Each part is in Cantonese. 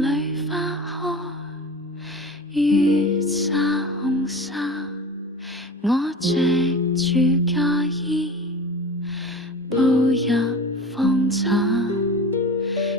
裏花開，雨灑紅紗，我藉住嫁衣步入芳茶，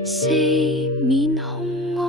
四面紅屋，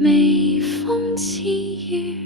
微風似雨，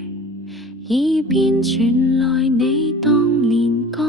耳邊傳來你當年講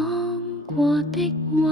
過的話，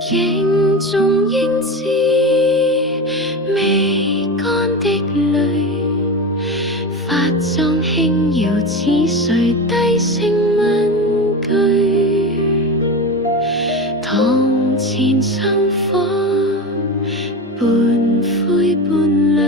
鏡中應知未乾的淚，髮妝輕搖似誰低聲問句，堂前燈火半灰半亮，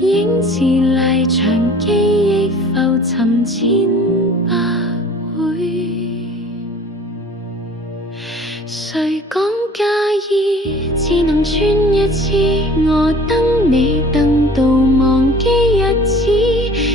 影自麗場記憶浮沉千百回，誰講嫁衣只能穿一次，我等你等到忘記日子，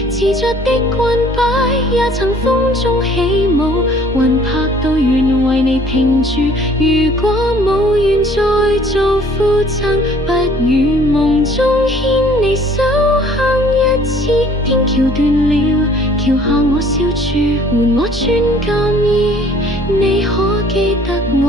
遲着的棍擺也曾風中起舞，魂魄到願為你停住，如果無緣再做負贈，不如夢中牽你手行一次，天橋斷了，橋下我笑住換我穿嫁衣，你可記得我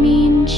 面珠？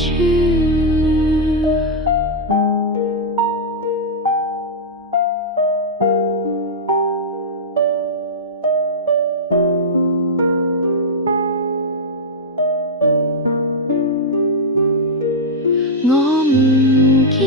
我唔見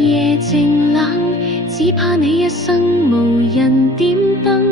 夜靜冷，只怕你一生無人點燈。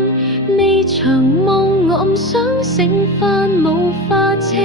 呢場夢我唔想醒返，冇花車，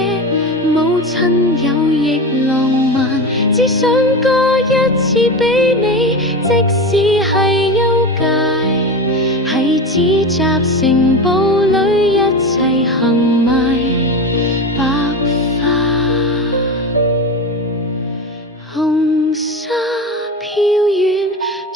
冇親友亦浪漫，只想過一次俾你，即使係休假，喺紙紮城堡裏一齊行埋白花。紅紗飄遠，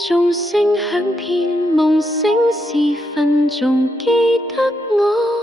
鐘聲響遍夢醒時分，仲記得我。